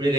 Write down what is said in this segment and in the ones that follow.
우리가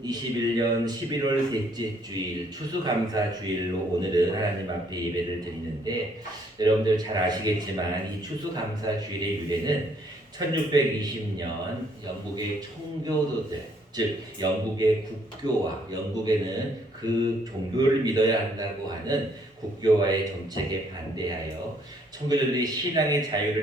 2021년 11월 셋째 주일 추수감사주일로 오늘은 하나님 앞에 예배를 드리는데, 여러분들 잘 아시겠지만 이 추수감사주일의 유래는 1620년 영국의 청교도들, 즉 영국의 국교화, 영국에는 그 종교를 믿어야 한다고 하는 국교화의 정책에 반대하여 청교도들이 신앙의 자유를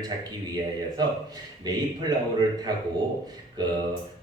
찾기 위하여서 메이플라워를 타고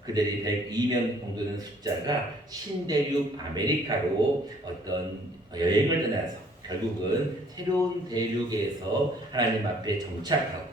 그들이 102명 정도 되는 숫자가 신대륙 아메리카로 어떤 여행을 떠나서 결국은 새로운 대륙에서 하나님 앞에 정착하고,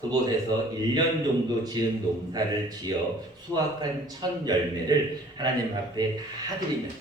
그곳에서 1년 정도 지은 농사를 지어 수확한 첫 열매를 하나님 앞에 다 드리면서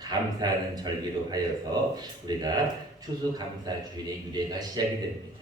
감사하는 절기로 하여서 우리가 추수감사주일의 유래가 시작이 됩니다.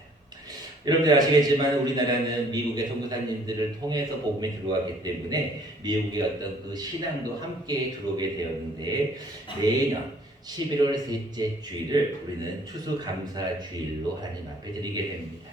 여러분들 아시겠지만 우리나라는 미국의 선교사님들을 통해서 복음에 들어왔기 때문에 미국의 어떤 그 신앙도 함께 들어오게 되었는데, 매년 11월 셋째 주일을 우리는 추수감사주일로 하나님 앞에 드리게 됩니다.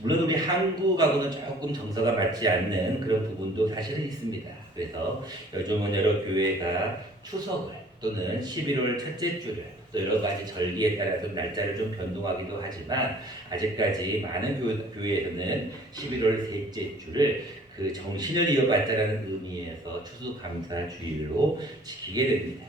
물론 우리 한국하고는 조금 정서가 맞지 않는 그런 부분도 사실은 있습니다. 그래서 요즘은 여러 교회가 추석을 또는 11월 첫째 주를 또 여러 가지 절기에 따라서 날짜를 좀 변동하기도 하지만, 아직까지 많은 교회에서는 11월 셋째 주를 그 정신을 이어받자라는 의미에서 추수감사주일로 지키게 됩니다.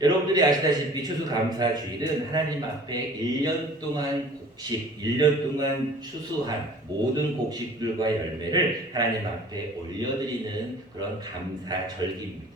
여러분들이 아시다시피 추수감사주일은 하나님 앞에 1년 동안 곡식, 1년 동안 추수한 모든 곡식들과 열매를 하나님 앞에 올려드리는 그런 감사절기입니다.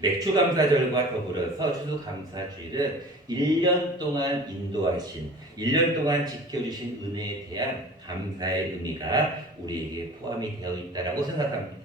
맥주감사절과 더불어서 추수감사주일은 1년 동안 인도하신, 1년 동안 지켜주신 은혜에 대한 감사의 의미가 우리에게 포함이 되어 있다고 생각합니다.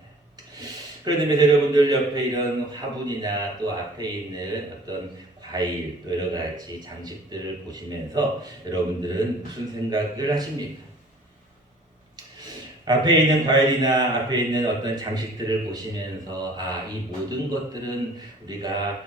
그런 의미에서 여러분들 옆에 이런 화분이나 또 앞에 있는 어떤 과일, 또 여러 가지 장식들을 보시면서 여러분들은 무슨 생각을 하십니까? 앞에 있는 과일이나 앞에 있는 어떤 장식들을 보시면서 이 모든 것들은 우리가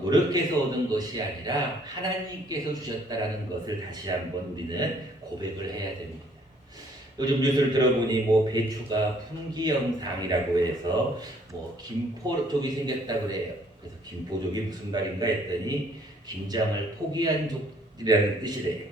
노력해서 얻은 것이 아니라 하나님께서 주셨다라는 것을 다시 한번 우리는 고백을 해야 됩니다. 요즘 뉴스를 들어보니 배추가 품귀영상이라고 해서 김포족이 생겼다 그래요. 그래서 김포족이 무슨 말인가 했더니 김장을 포기한 족이라는 뜻이래요.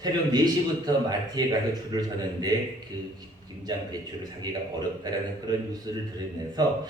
새벽 4시부터 마트에 가서 줄을 서는데 그 김장 배추를 사기가 어렵다라는 그런 뉴스를 들으면서,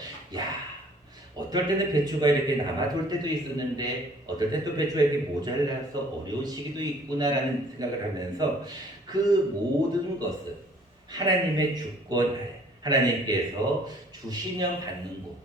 어떨 때는 배추가 이렇게 남아돌 때도 있었는데 어떨 때 또 배추가 이렇게 모자라서 어려운 시기도 있구나라는 생각을 하면서, 그 모든 것은 하나님의 주권, 하나님께서 주시면 받는 거,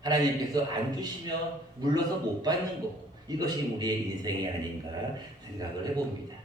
하나님께서 안 주시면 물러서 못 받는 거, 이것이 우리의 인생이 아닌가 생각을 해봅니다.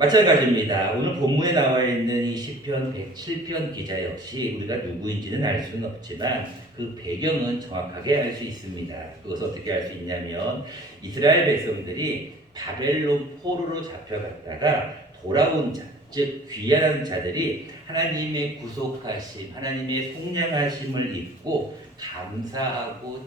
마찬가지입니다. 오늘 본문에 나와 있는 이 시편 107편 기자 역시 우리가 누구인지는 알 수는 없지만 그 배경은 정확하게 알 수 있습니다. 그것을 어떻게 알 수 있냐면, 이스라엘 백성들이 바벨론 포로로 잡혀갔다가 돌아온 자, 즉 귀환한 자들이 하나님의 구속하심, 하나님의 속량하심을 입고 감사하고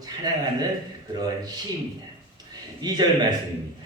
찬양하는 그러한 시입니다. 2절 말씀입니다.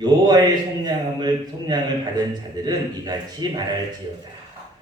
여호와의 속량을 받은 자들은 이같이 말할지어다.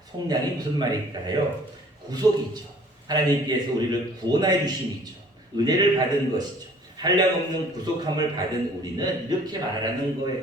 속량이 무슨 말일까요? 구속이죠. 하나님께서 우리를 구원해 주심이죠. 은혜를 받은 것이죠. 한량없는 구속함을 받은 우리는 이렇게 말하는 거예요.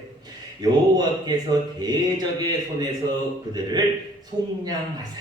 여호와께서 대적의 손에서 그들을 속량하사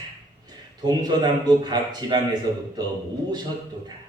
동서남북 각 지방에서부터 모으셨도다.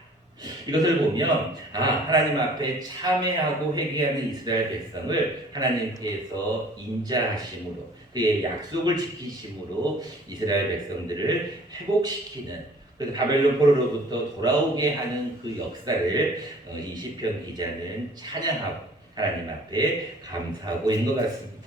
이것을 보면 하나님 앞에 참회하고 회개하는 이스라엘 백성을 하나님께서 인자하심으로, 그의 약속을 지키심으로 이스라엘 백성들을 회복시키는, 그래서 바벨론 포로로부터 돌아오게 하는 그 역사를 이 시편 기자는 찬양하고 하나님 앞에 감사하고 있는 것 같습니다.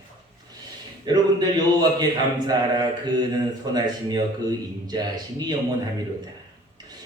여러분들, 여호와께 감사하라. 그는 선하시며 그 인자하심이 영원하미로다.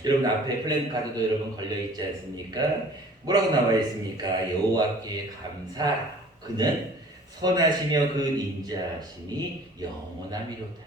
여러분 앞에 플랜카드도 여러분 걸려 있지 않습니까? 뭐라고 나와 있습니까? 여호와께 감사하라. 그는 선하시며 그 인자하심이 영원하미로다.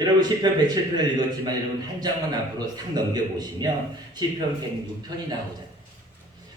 여러분 시편 107편을 읽었지만 여러분 한 장만 앞으로 싹 넘겨보시면 시편 106편이 나오잖아요.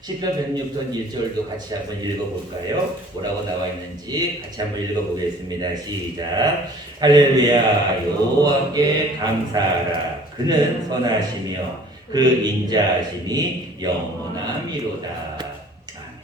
시편 106편 1절도 같이 한번 읽어볼까요? 뭐라고 나와 있는지 같이 한번 읽어보겠습니다. 시작. 할렐루야. 여호와께 감사하라. 그는 선하시며 그 인자하심이 영원함이로다. 아멘.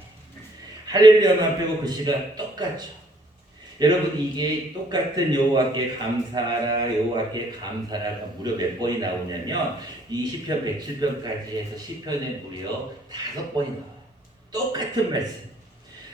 할렐루야만 빼고 글씨가 똑같죠. 여러분, 이게 똑같은 여호와께 감사하라, 여호와께 감사라가 무려 몇 번이 나오냐면 이 시편 107편까지 해서 시편에 무려 5번이 나와요. 똑같은 말씀.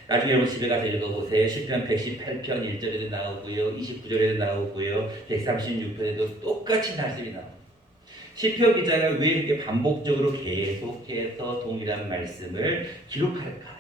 나중에 여러분 집에 가서 읽어보세요. 시편 118편 1절에도 나오고요, 29절에도 나오고요, 136편에도 똑같이 말씀이 나와요. 시편 기자가 왜 이렇게 반복적으로 계속해서 동일한 말씀을 기록할까요?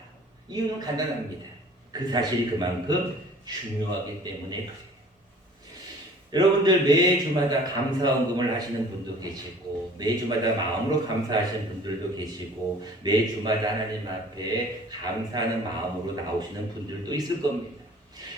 이유는 간단합니다. 그 사실이 그만큼 중요하기 때문에 그래요. 여러분들 매주마다 감사헌금을 하시는 분도 계시고, 매주마다 마음으로 감사하시는 분들도 계시고, 매주마다 하나님 앞에 감사하는 마음으로 나오시는 분들도 있을 겁니다.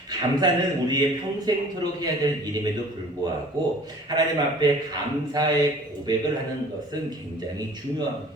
감사는 우리의 평생토록 해야 될 일임에도 불구하고 하나님 앞에 감사의 고백을 하는 것은 굉장히 중요합니다.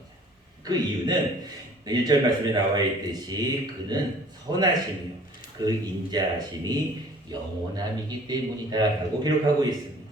그 이유는 1절 말씀에 나와 있듯이 그는 선하시며 그 인자하심이 영원함이기 때문이다 라고 기록하고 있습니다.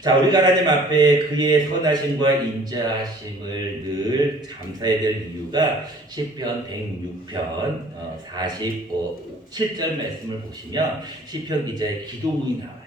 자, 우리가 하나님 앞에 그의 선하심과 인자하심을 늘 감사해야 될 이유가 시편 106편 47절 말씀을 보시면 시편 기자의 기도문이 나와요.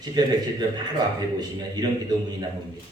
시편 107편 바로 앞에 보시면 이런 기도문이 나옵니다.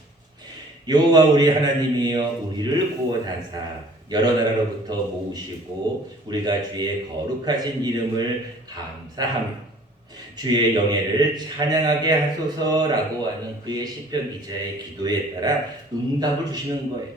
여호와 우리 하나님이여 우리를 구원하사 여러 나라로부터 모으시고 우리가 주의 거룩하신 이름을 감사하며 주의 영예를 찬양하게 하소서라고 하는 그의 시편 기자의 기도에 따라 응답을 주시는 거예요.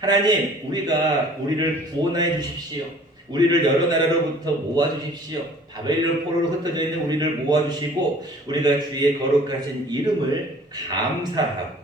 하나님, 우리를 구원해 주십시오. 우리를 여러 나라로부터 모아 주십시오. 바벨론 포로로 흩어져 있는 우리를 모아 주시고 우리가 주의 거룩하신 이름을 감사하고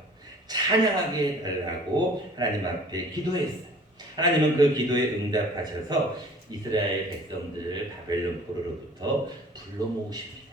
찬양하게 해달라고 하나님 앞에 기도했어요. 하나님은 그 기도에 응답하셔서 이스라엘 백성들을 바벨론 포로로부터 불러 모으십니다.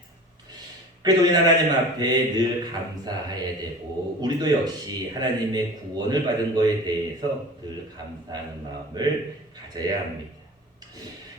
그래도 우리 하나님 앞에 늘 감사해야 되고 우리도 역시 하나님의 구원을 받은 것에 대해서 늘 감사하는 마음을 가져야 합니다.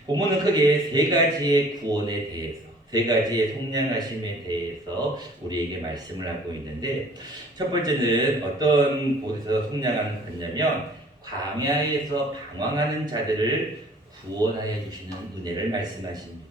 본문은 크게 3가지의 구원에 대해서, 3가지의 속량하심에 대해서 우리에게 말씀을 하고 있는데, 첫 번째는 어떤 곳에서 속량하는 거냐면 광야에서 방황하는 자들을 구원하여 주시는 은혜를 말씀하십니다.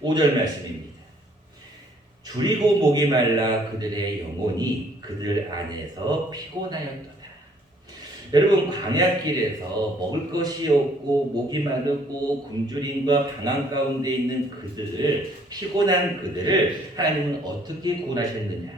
5절 말씀입니다. 줄이고 목이 말라 그들의 영혼이 그들 안에서 피곤하였도다. 여러분, 광야길에서 먹을 것이 없고 목이 마르고 굶주림과 방황 가운데 있는 그들을, 피곤한 그들을 하나님은 어떻게 구원하셨느냐?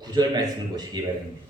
9절 말씀을 보시기 바랍니다.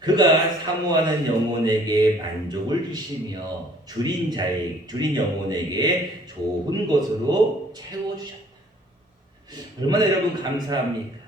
그가 사모하는 영혼에게 만족을 주시며 줄인 영혼에게 좋은 것으로 채워주셨다. 얼마나 여러분 감사합니까?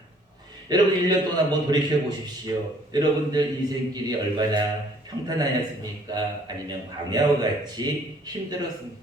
여러분 1년 동안 한번 돌이켜 보십시오. 여러분들 인생길이 얼마나 평탄하였습니까? 아니면 광야와 같이 힘들었습니까?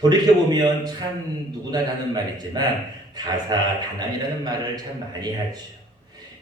돌이켜보면 참 누구나 하는 말이지만 다사다난이라는 말을 참 많이 하죠.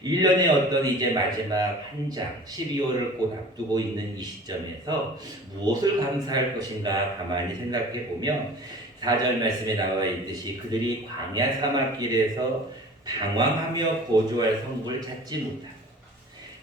1년의 어떤 이제 마지막 한 장 12월을 곧 앞두고 있는 이 시점에서 무엇을 감사할 것인가 가만히 생각해 보면 4절 말씀에 나와 있듯이 그들이 광야 사막길에서 방황하며 거주할 성읍을 찾지 못하고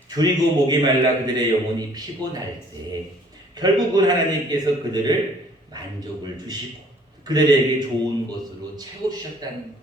줄이고 목이 말라 그들의 영혼이 피곤할 때 결국은 하나님께서 그들을 만족을 주시고 그들에게 좋은 것으로 채워주셨다는 거예요.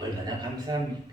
얼마나 감사합니까?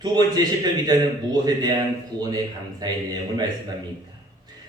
두 번째 시편 기자는 무엇에 대한 구원의 감사의 내용을 말씀합니까?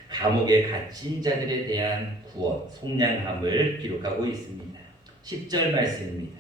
감옥에 갇힌 자들에 대한 구원, 속량함을 기록하고 있습니다. 10절 말씀입니다.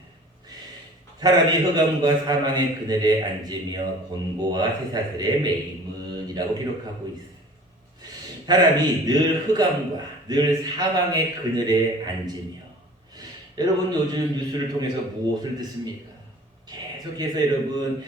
사람이 흑암과 사망의 그늘에 앉으며 곤고와 쇠사슬에 매임은이라고 기록하고 있어요. 사람이 늘 흑암과 늘 사망의 그늘에 앉으며, 여러분 요즘 뉴스를 통해서 무엇을 듣습니까? 계속해서 여러분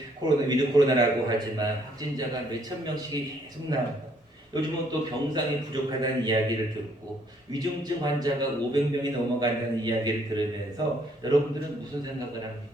위드 코로나라고 하지만 확진자가 몇천 명씩이 계속 나오고 요즘은 또 병상이 부족하다는 이야기를 듣고 위중증 환자가 500명이 넘어간다는 이야기를 들으면서 여러분들은 무슨 생각을 합니까?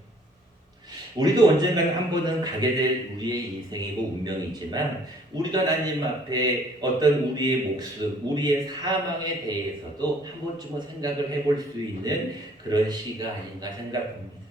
우리도 언젠가는 한 번은 가게 될 우리의 인생이고 운명이지만 우리도 하나님 앞에 어떤 우리의 목숨, 우리의 사망에 대해서도 한 번쯤은 생각을 해볼 수 있는 그런 시기가 아닌가 생각합니다.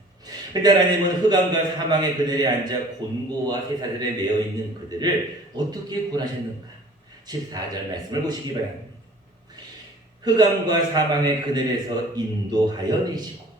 근데 하나님은 흑암과 사망의 그늘에 앉아 곤고와 쇠사슬에 매여 있는 그들을 어떻게 구원하셨는가? 14절 말씀을 보시기 바랍니다. 흑암과 사망의 그늘에서 인도하여 내시고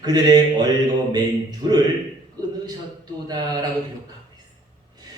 그들의 얽어맨 줄을 끊으셨도다라고 기록하고 있어요.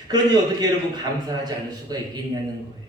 그러니 어떻게 여러분 감사하지 않을 수가 있겠냐는 거예요.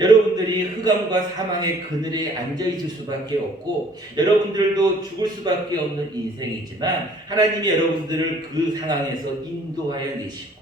여러분들이 흑암과 사망의 그늘에 앉아 있을 수밖에 없고 여러분들도 죽을 수밖에 없는 인생이지만 하나님이 여러분들을 그 상황에서 인도하여 내시고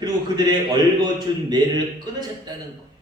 그리고 그들의 얽어준 매를 끊으셨다는 거예요.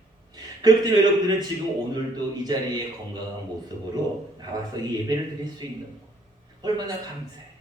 그렇기 때문에 여러분들은 지금 오늘도 이 자리에 건강한 모습으로 나와서 이 예배를 드릴 수 있는 거 얼마나 감사해요.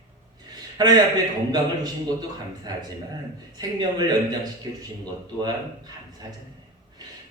하나님 앞에 건강을 주신 것도 감사하지만 생명을 연장시켜 주신 것 또한 감사하잖아요.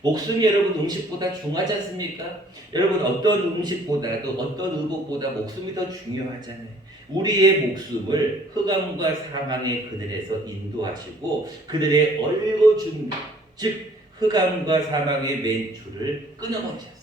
목숨이 여러분 음식보다 중요하지 않습니까? 여러분 어떤 음식보다도 어떤 의복보다 목숨이 더 중요하잖아요. 우리의 목숨을 흑암과 사망의 그늘에서 인도하시고 그들의 얽어준 즉 흑암과 사망의 맨 줄을 끊어버리셨어요.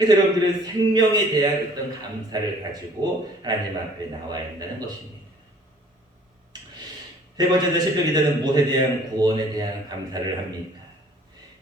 그래서 여러분들은 생명에 대한 어떤 감사를 가지고 하나님 앞에 나와야 한다는 것입니다. 세 번째로 시편 기자는 무엇에 대한 구원에 대한 감사를 합니까?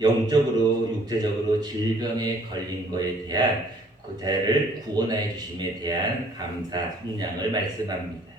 영적으로 육체적으로 질병에 걸린 것에 대한 그자를 구원하여 주심에 대한 감사 속량을 말씀합니다.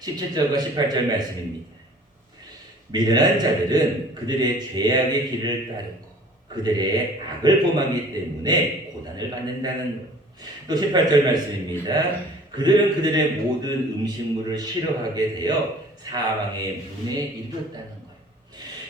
17절과 18절 말씀입니다. 미련한 자들은 그들의 죄악의 길을 따르고 그들의 악을 범하기 때문에 고난을 받는다는 것. 또 18절 말씀입니다. 그들은 그들의 모든 음식물을 싫어하게 되어 사망의 문에 이르렀다는 거예요.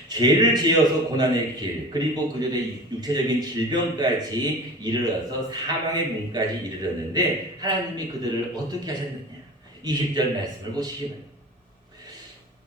죄를 지어서 고난의 길 그리고 그들의 육체적인 질병까지 이르러서 사망의 문까지 이르렀는데 하나님이 그들을 어떻게 하셨느냐. 20절 말씀을 보시기 바랍니다.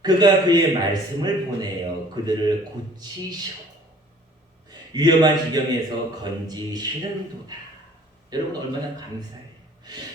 그가 그의 말씀을 보내어 그들을 고치시고 위험한 지경에서 건지시는도다. 여러분 얼마나 감사해요.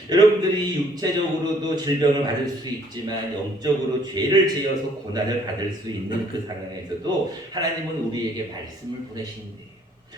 여러분들이 육체적으로도 질병을 받을 수 있지만 영적으로 죄를 지어서 고난을 받을 수 있는 그 상황에서도 하나님은 우리에게 말씀을 보내신대요.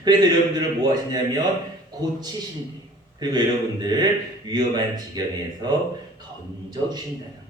그래서 여러분들을 뭐 하시냐면 고치신대요. 그리고 여러분들 위험한 지경에서 건져주신다는 거예요.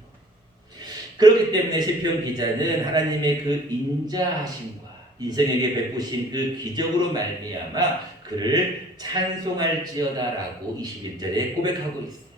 그렇기 때문에 시편 기자는 하나님의 그 인자하심과 인생에게 베푸신 그 기적으로 말미암아 그를 찬송할지어다라고 21절에 고백하고 있어요.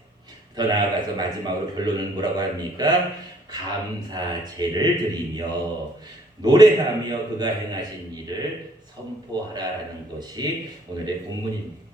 더 나아가서 마지막으로 결론은 뭐라고 합니까? 감사제를 드리며 노래하며 그가 행하신 일을 선포하라는 것이 오늘의 본문입니다.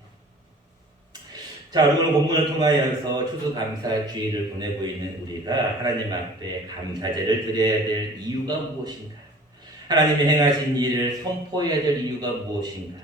자, 오늘 본문을 통하여서 추수감사주의를 보내고 있는 우리가 하나님 앞에 감사제를 드려야 될 이유가 무엇인가? 하나님이 행하신 일을 선포해야 될 이유가 무엇인가?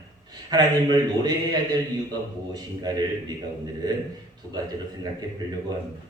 하나님을 노래해야 될 이유가 무엇인가를 우리가 오늘은 두 가지로 생각해 보려고 합니다.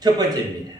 첫 번째입니다.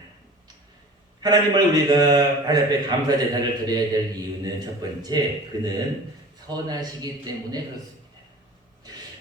하나님을 우리가 하나님 앞에 감사제사를 드려야 될 이유는 첫 번째, 그는 선하시기 때문에 그렇습니다.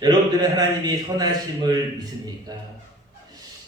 여러분들은 하나님이 선하심을 믿습니까?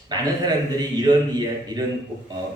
많은 사람들이 이런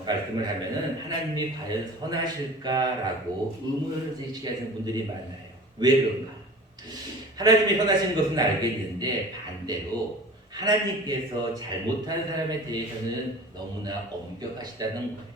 말씀을 하면은 하나님이 과연 선하실까라고 의문을 제기하는 분들이 많아요. 왜 그런가? 하나님이 선하신 것은 알겠는데 반대로 하나님께서 잘못한 사람에 대해서는 너무나 엄격하시다는 거예요.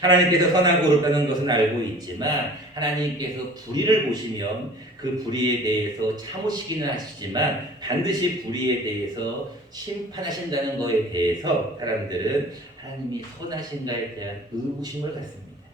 하나님께서 선하고 그렇다는 것은 알고 있지만 하나님께서 불의를 보시면 그 불의에 대해서 참으시기는 하시지만 반드시 불의에 대해서 심판하신다는 것에 대해서 사람들은 하나님이 선하신가에 대한 의구심을 갖습니다.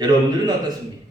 여러분들은 어떻습니까?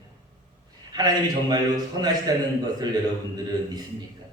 하나님이 정말로 선하시다는 것을 여러분들은 믿습니까?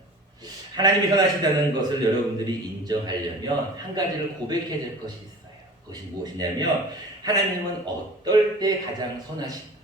하나님이 선하시다는 것을 여러분들이 인정하려면 한 가지를 고백해야 될 것이 있어요. 그것이 무엇이냐면 하나님은 어떨 때 가장 선하신가?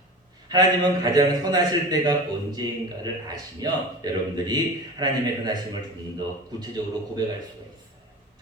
하나님은 가장 선하실 때가 언제인가를 아시면 여러분들이 하나님의 선하심을 좀 더 구체적으로 고백할 수가 있어요.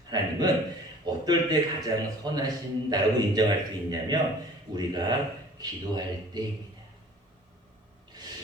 하나님은 어떨 때 가장 선하신다고 인정할 수 있냐면 우리가 기도할 때입니다.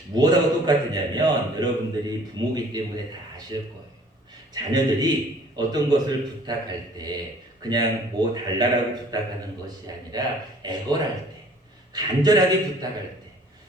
무엇하고 똑같으냐면 여러분들이 부모기 때문에 다 아실 거예요. 자녀들이 어떤 것을 부탁할 때 그냥 뭐 달라라고 부탁하는 것이 아니라 애걸할 때, 간절하게 부탁할 때,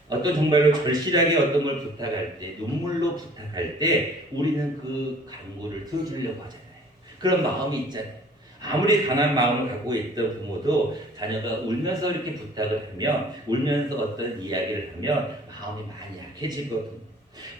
어떤 정말로 절실하게 어떤 걸 부탁할 때, 눈물로 부탁할 때 우리는 그 간구를 들어주려고 하잖아요. 그런 마음이 있잖아요. 아무리 강한 마음을 갖고 있던 부모도 자녀가 울면서 이렇게 부탁을 하면, 울면서 어떤 이야기를 하면 마음이 많이 약해지거든요.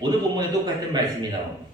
오늘 본문에 똑같은 말씀이 나옵니다.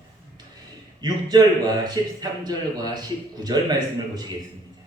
6절과 13절과 19절 말씀을 보시겠습니다.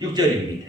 6절입니다.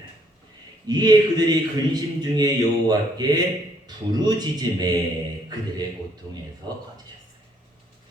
이에 그들이 근심 중에 여호와께 부르짖음에 그들의 고통에서 거두셨어요.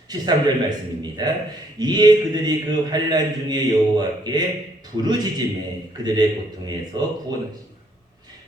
13절 말씀입니다. 이에 그들이 그 환난 중에 여호와께 부르짖음에 그들의 고통에서 구원하십니다.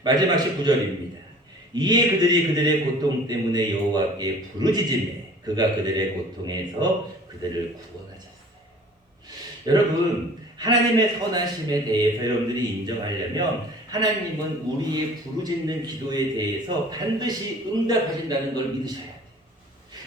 마지막 19절입니다. 이에 그들이 그들의 고통 때문에 여호와께 부르짖음에 그가 그들의 고통에서 그들을 구원하셨어요. 여러분, 하나님의 선하심에 대해서 여러분들이 인정하려면 하나님은 우리의 부르짖는 기도에 대해서 반드시 응답하신다는 걸 믿으셔야 돼요.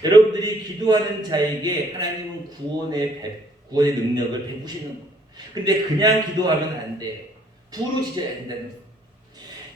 여러분들이 기도하는 자에게 하나님은 구원의 능력을 베푸시는 거예요. 근데 그냥 기도하면 안 돼요. 부르짖어야 된다는 거예요.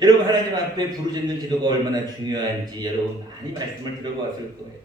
여러분, 하나님 앞에 부르짖는 기도가 얼마나 중요한지 여러분 많이 말씀을 들어보았을 거예요.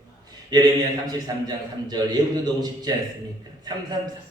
예레미야 33장 3절 외우기도 너무 쉽지 않습니까? 333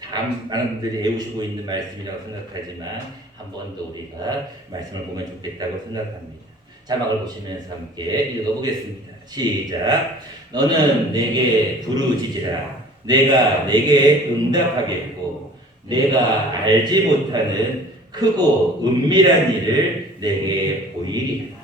다 많은 분들이 외우시고 있는 말씀이라고 생각하지만 한 번 더 우리가 말씀을 보면 좋겠다고 생각합니다. 자막을 보시면서 함께 읽어보겠습니다. 시작. 너는 내게 부르짖으라. 내가 내게 응답하겠고 내가 알지 못하는 크고 은밀한 일을 내게 보이리라.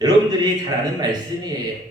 여러분들이 잘 아는 말씀이에요.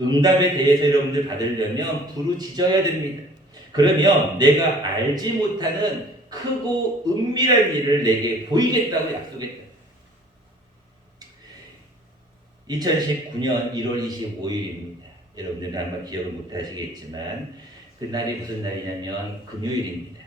응답에 대해서 여러분들 받으려면 부르짖어야 됩니다. 그러면 내가 알지 못하는 크고 은밀한 일을 내게 보이겠다고 약속했다. 2019년 1월 25일입니다. 여러분들은 아마 기억을 못하시겠지만 그날이 무슨 날이냐면 금요일입니다.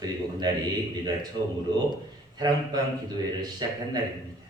그리고 그날이 우리가 처음으로 사랑방 기도회를 시작한 날입니다.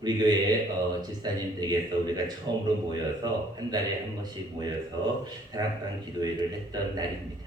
우리 교회 집사님 댁에서 우리가 처음으로 모여서 한 달에 한 번씩 모여서 사랑방 기도회를 했던 날입니다.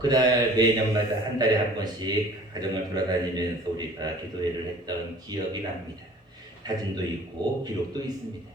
그날 매년마다 한 달에 한 번씩 가정을 돌아다니면서 우리가 기도회를 했던 기억이 납니다. 사진도 있고 기록도 있습니다.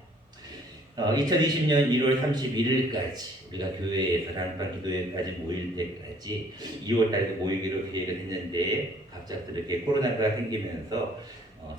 2020년 1월 31일까지 우리가 교회에서 사랑방 기도회까지 모일 때까지 2월달에도 모이기로 계획을 했는데 갑작스럽게 코로나가 생기면서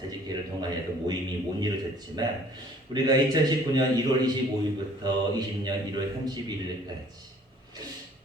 재직회를 통해서 모임이 못 이루어졌지만 우리가 2019년 1월 25일부터 20년 1월 31일까지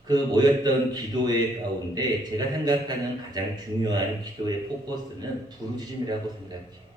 그 모였던 기도회 가운데 제가 생각하는 가장 중요한 기도의 포커스는 부르짖음이라고 생각해요.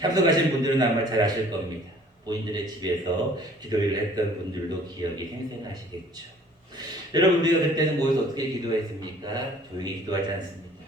참석하신 분들은 아마 잘 아실 겁니다. 본인들의 집에서 기도회를 했던 분들도 기억이 생생하시겠죠. 여러분, 우리가 그때는 모여서 어떻게 기도했습니까? 조용히 기도하지 않습니다.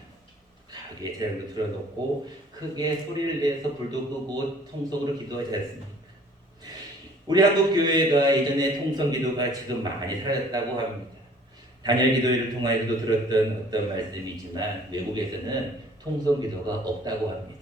크게 찬양도 틀어놓고 크게 소리를 내서 불도 끄고 통성으로 기도하지 않습니까? 우리 한국 교회가 예전에 통성 기도가 지금 많이 사라졌다고 합니다. 단열 기도회를 통하여도 들었던 어떤 말씀이지만 외국에서는 통성 기도가 없다고 합니다.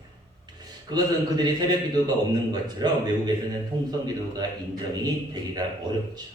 그것은 그들이 새벽 기도가 없는 것처럼 외국에서는 통성 기도가 인정이 되기가 어렵죠.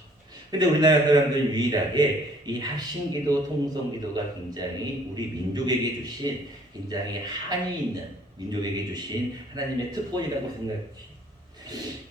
근데 우리나라 사람들은 유일하게 이 합심 기도, 통성 기도가 굉장히 우리 민족에게 주신 굉장히 한이 있는 민족에게 주신 하나님의 특권이라고 생각해요.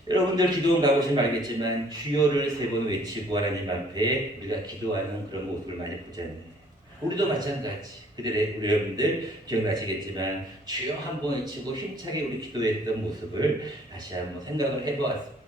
여러분들 기도원 가보시면 알겠지만 주여를 3번 외치고 하나님 앞에 우리가 기도하는 그런 모습을 많이 보잖아요. 우리도 마찬가지. 그들의 우리 여러분들 기억나시겠지만 주여 한 번 외치고 힘차게 우리 기도했던 모습을 다시 한번 생각을 해보았습니다.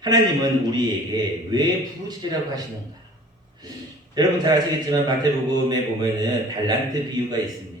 하나님은 우리에게 왜 부르짖으라고 하시는가? 여러분 잘 아시겠지만 마태복음에 보면은 달란트 비유가 있습니다.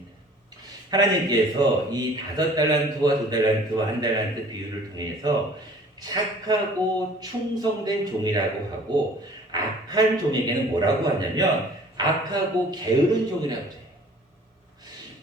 하나님께서 이 5달란트와 2달란트와 1달란트 비유를 통해서 착하고 충성된 종이라고 하고 악한 종에게는 뭐라고 하냐면 악하고 게으른 종이라고 해요.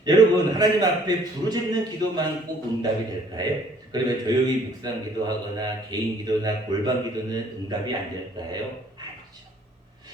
여러분, 하나님 앞에 부르짖는 기도만 꼭 응답이 될까요? 그러면 조용히 묵상 기도하거나 개인 기도나 골방 기도는 응답이 안 될까요? 아니죠.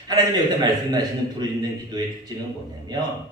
하나님이 여기서 말씀하시는 부르짖는 기도의 특징은 뭐냐면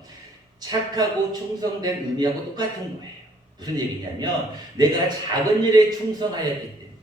착하고 충성된 의미하고 똑같은 거예요. 무슨 얘기냐면 내가 작은 일에 충성하였기 때문에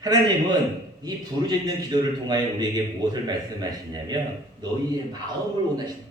하나님은 이 부르짖는 기도를 통하여 우리에게 무엇을 말씀하시냐면 너희의 마음을 원하신다.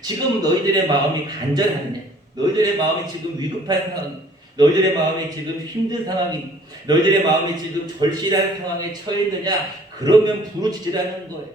지금 너희들의 마음이 간절하느냐? 너희들의 마음이 지금 위급한 상황, 너희들의 마음이 지금 힘든 상황이, 너희들의 마음이 지금 절실한 상황에 처해 있느냐? 그러면 부르짖으라는 거예요.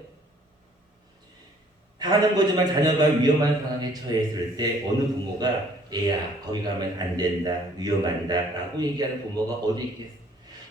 다 하는 거지만 자녀가 위험한 상황에 처했을 때 어느 부모가 애야 거기 가면 안 된다, 위험한다 라고 얘기하는 부모가 어디 있겠어요?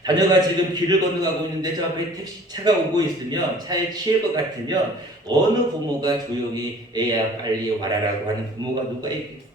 자녀가 지금 길을 건너가고 있는데 저 앞에 택시차가 오고 있으면 차에 치일 것 같으면 어느 부모가 조용히 애야 빨리 와라라고 하는 부모가 누가 있겠어요?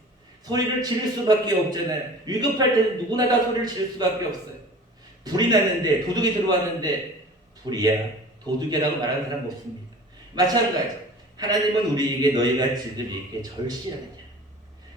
소리를 지를 수밖에 없잖아요. 위급할 때는 누구나 다 소리를 지를 수밖에 없어요. 불이 났는데 도둑이 들어왔는데 불이야 도둑이라고 말하는 사람 없습니다. 마찬가지 하나님은 우리에게 너희가 지금 이렇게 절실하느냐,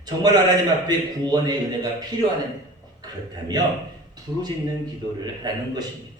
정말 하나님 앞에 구원의 은혜가 필요하느냐, 그렇다면 부르짖는 기도를 하라는 것입니다.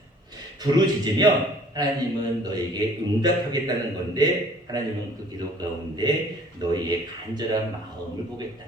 부르짖으면 하나님은 너에게 응답하겠다는 건데 하나님은 그 기도 가운데 너희의 간절한 마음을 보겠다.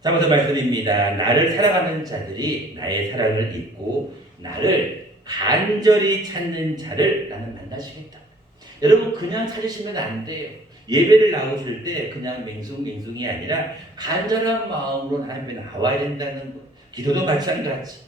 자면서 말씀입니다. 나를 사랑하는 자들이 나의 사랑을 잊고 나를 간절히 찾는 자를 나는 만나시겠다. 여러분 그냥 찾으시면 안 돼요. 예배를 나오실 때 그냥 맹숭맹숭이 아니라 간절한 마음으로 하나님 앞에 나와야 된다는 것. 기도도 마찬가지.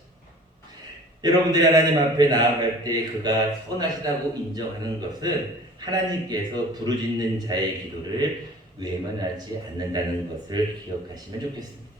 여러분들이 하나님 앞에 나아갈 때 그가 선하시다고 인정하는 것은 하나님께서 부르짖는 자의 기도를 외면하지 않는다는 것을 기억하시면 좋겠습니다.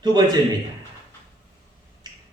두 번째입니다.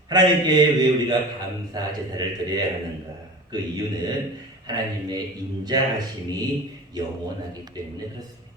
하나님께 왜 우리가 감사 제사를 드려야 하는가? 그 이유는 하나님의 인자하심이 영원하기 때문에 그렇습니다.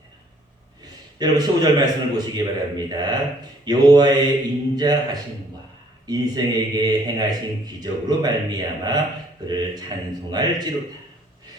여러분 15절 말씀을 보시기 바랍니다. 여호와의 인자하심과 인생에게 행하신 기적으로 말미암아 그를 찬송할지로다.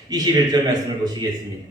21절 말씀을 보시겠습니다.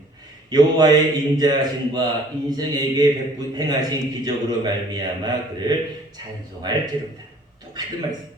여호와의 인자하심과 인생에게 행하신 기적으로 말미암아 그를 찬송할지로다. 똑같은 말씀.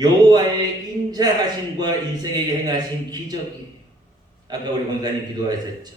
여호와의 인자하심과 인생에게 행하신 기적이, 아까 우리 권사님 기도하셨죠.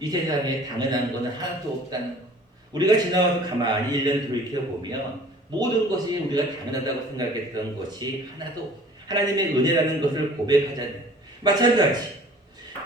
이 세상에 당연한 것은 하나도 없다는 것. 우리가 지나와서 가만히 1년 돌이켜보면 모든 것이 우리가 당연하다고 생각했던 것이 하나도 하나님의 은혜라는 것을 고백하잖아요. 마찬가지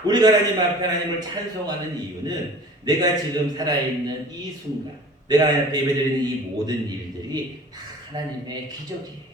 우리가 하나님 앞에 하나님을 찬송하는 이유는 내가 지금 살아있는 이 순간, 내가 하나님 앞에 예배드리는 이 모든 일들이 다 하나님의 기적이에요.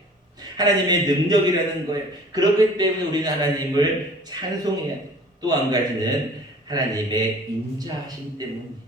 하나님의 능력이라는 거예요. 그렇기 때문에 우리는 하나님을 찬송해야 돼요. 또 한 가지는 하나님의 인자하심 때문입니다.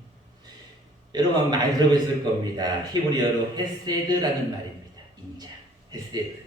여러분 많이 들어보셨을 겁니다. 히브리어로 헤세드라는 말입니다. 인자, 헤세드,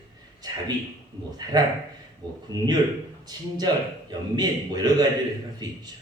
자비, 사랑, 긍휼, 친절, 연민, 여러 가지를 해석할 수 있죠.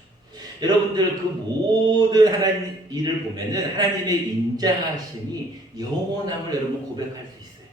여러분들 그 모든 하나님 일을 보면은 하나님의 인자하심이 영원함을 여러분 고백할 수 있어요.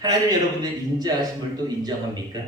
하나님 여러분의 인자하심을 또 인정합니까?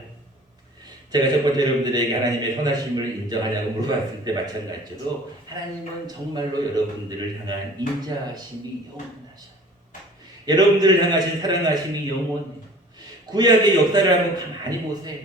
제가 첫 번째 여러분들에게 하나님의 선하심을 인정하냐고 물어봤을 때 마찬가지로 하나님은 정말로 여러분들을 향한 인자하심이 영원하셔요. 여러분들을 향하신 사랑하심이 영원해요. 구약의 역사를 한번 가만히 보세요.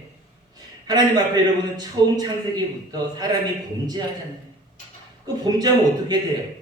하나님 앞에 여러분은 처음 창세기부터 사람이 범죄하잖아요. 그 범죄하면 어떻게 돼요?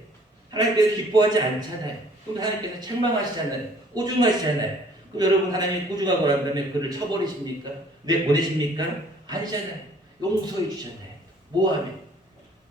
하나님께서 기뻐하지 않잖아요. 그럼 하나님께서 책망하시잖아요. 꼬중하시잖아요. 그럼 여러분 하나님이 꾸중하고 한다면 그를 쳐버리십니까? 내보내십니까? 아니잖아요. 용서해 주잖아요. 뭐하면?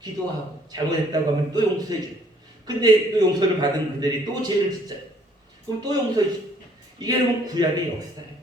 기도하고 잘못했다고 하면 또 용서해 줘요. 근데 또 용서를 받은 그들이 또 죄를 짓잖아요. 그럼 또 용서해 줘요. 이게 여러분 구약의 역사예요.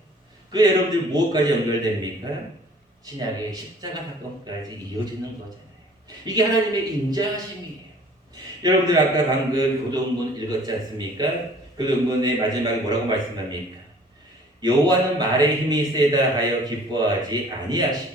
그게 여러분들 무엇까지 연결됩니까? 신약의 십자가 사건까지 이어지는 거잖아요. 이게 하나님의 인자하심이에요. 여러분들 아까 방금 교동문 읽었지 않습니까? 교동문의 마지막에 뭐라고 말씀합니까? 여호와는 말의 힘이 세다 하여 기뻐하지 아니하시고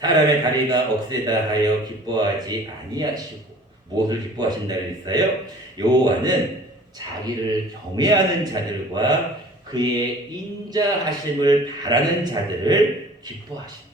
사람의 다리가 억세다 하여 기뻐하지 아니하시고 무엇을 기뻐하신다 그랬어요? 여호와는 자기를 경외하는 자들과 그의 인자하심을 바라는 자들을 기뻐하신다.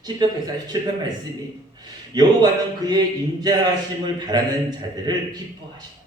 시편 147편 말씀이 여호와는 그의 인자하심을 바라는 자들을 기뻐하신다.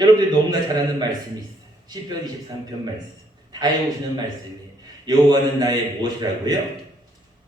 여러분들이 너무나 잘 아는 말씀이 있어요. 시편 23편 말씀. 다 외우시는 말씀이에요. 여호와는 나의 무엇이라고요?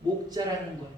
목자라는 거예요.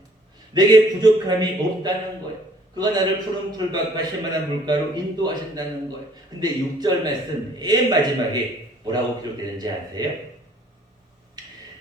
내게 부족함이 없다는 거예요. 그가 나를 푸른 풀밭과 쉴만한 물가로 인도하신다는 거예요. 근데 6절 말씀 맨 마지막에 뭐라고 기록되는지 아세요?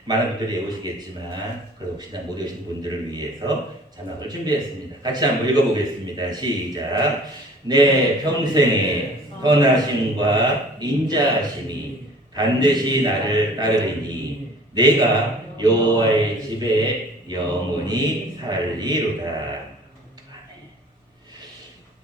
많은 분들이 외우시겠지만 그 혹시나 못 외우신 분들을 위해서 자막을 준비했습니다. 같이 한번 읽어보겠습니다. 시작. 내 평생의 선하심과 인자하심이 반드시 나를 따르리니 내가 여호와의 집에 영원히 살리로다.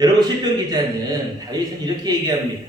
여러분, 시편 기자는 다윗은 이렇게 얘기합니다.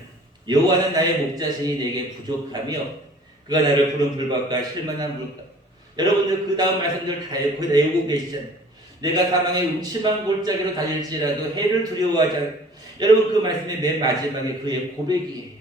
여호와는 나의 목자시니 내게 부족함이 없다. 그가 나를 푸른 풀밭과 실만한 물가. 여러분들 그 다음 말씀들 다 외우고 계시잖아요. 내가 사망의 음침한 골짜기로 다닐지라도 해를 두려워하지 않아. 여러분, 그 말씀의 맨 마지막에 그의 고백이에요.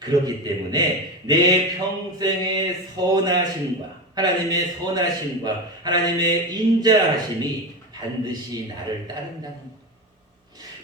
그렇기 때문에 내 평생의 선하심과 하나님의 선하심과 하나님의 인자하심이 반드시 나를 따른다는 것.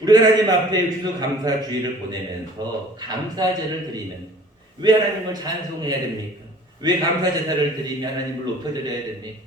우리가 하나님 앞에 추수감사주의를 보내면서 감사제를 드리면 왜 하나님을 찬송해야 됩니까? 왜 감사제사를 드리며 하나님을 높여드려야 됩니까?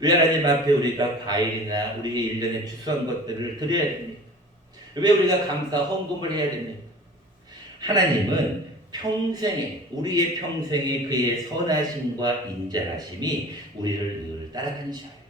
왜 하나님 앞에 우리가 과일이나 우리의 일년에 추수한 것들을 드려야 됩니까? 왜 우리가 감사 헌금을 해야 됩니까? 하나님은 평생에, 우리의 평생에 그의 선하심과 인자하심이 우리를 늘 따라다니셔요.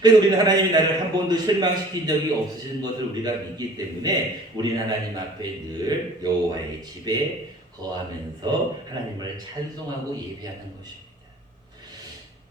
그래서 우리는 하나님이 나를 한 번도 실망시킨 적이 없으신 것을 우리가 믿기 때문에 우리는 하나님 앞에 늘 여호와의 집에 거하면서 하나님을 찬송하고 예배하는 것입니다.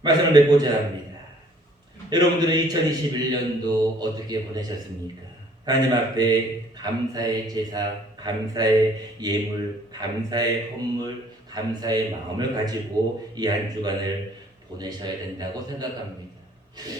말씀을 맺고자 합니다. 여러분들은 2021년도 어떻게 보내셨습니까? 하나님 앞에 감사의 제사, 감사의 예물, 감사의 헌물, 감사의 마음을 가지고 이 한 주간을 보내셔야 된다고 생각합니다.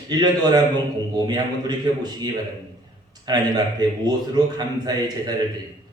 1년 동안 한번 곰곰이 한번 돌이켜보시기 바랍니다. 하나님 앞에 무엇으로 감사의 제사를 드립니까?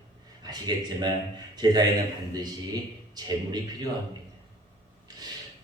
아시겠지만 제사에는 반드시 제물이 필요합니다.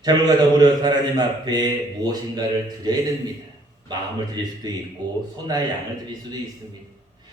제물과 더불어서 하나님 앞에 무엇인가를 드려야 됩니다. 마음을 드릴 수도 있고 소나 양을 드릴 수도 있습니다.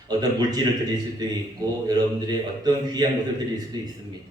어떤 물질을 드릴 수도 있고 여러분들의 어떤 귀한 것을 드릴 수도 있습니다.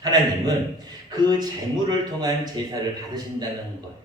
하나님은 그 제물을 통한 제사를 받으신다는 거예요.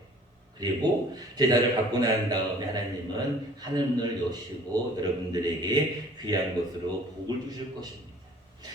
그리고 제사를 받고 난 다음에 하나님은 하늘문을 여시고 여러분들에게 귀한 것으로 복을 주실 것입니다.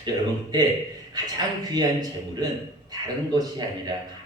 여러분, 그때 가장 귀한 제물은 다른 것이 아니라 감사예요.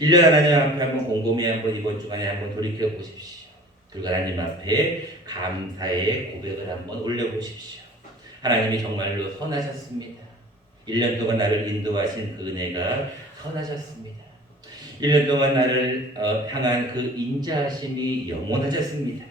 1년 하나님 앞에 한번 곰곰이 한번 이번 주간에 한번 돌이켜 보십시오. 그리고 하나님 앞에 감사의 고백을 한번 올려보십시오. 하나님이 정말로 선하셨습니다. 1년 동안 나를 인도하신 그 은혜가 선하셨습니다. 1년 동안 나를 향한 그 인자하심이 영원하셨습니다.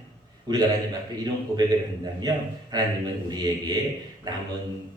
우리가 하나님 앞에 이런 고백을 한다면 하나님은 우리에게 남은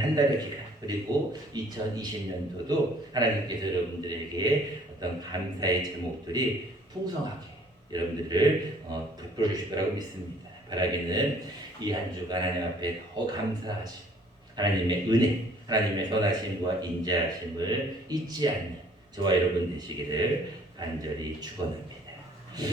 한 달의 기간 그리고 2020년도도 하나님께서 여러분들에게 어떤 감사의 제목들이 풍성하게 여러분들을 베풀어 주실 거라고 믿습니다. 바라기는 이 한 주간 하나님 앞에 더 감사하시고 하나님의 은혜, 하나님의 선하심과 인자하심을 잊지 않는 저와 여러분 되시기를 간절히 축원합니다.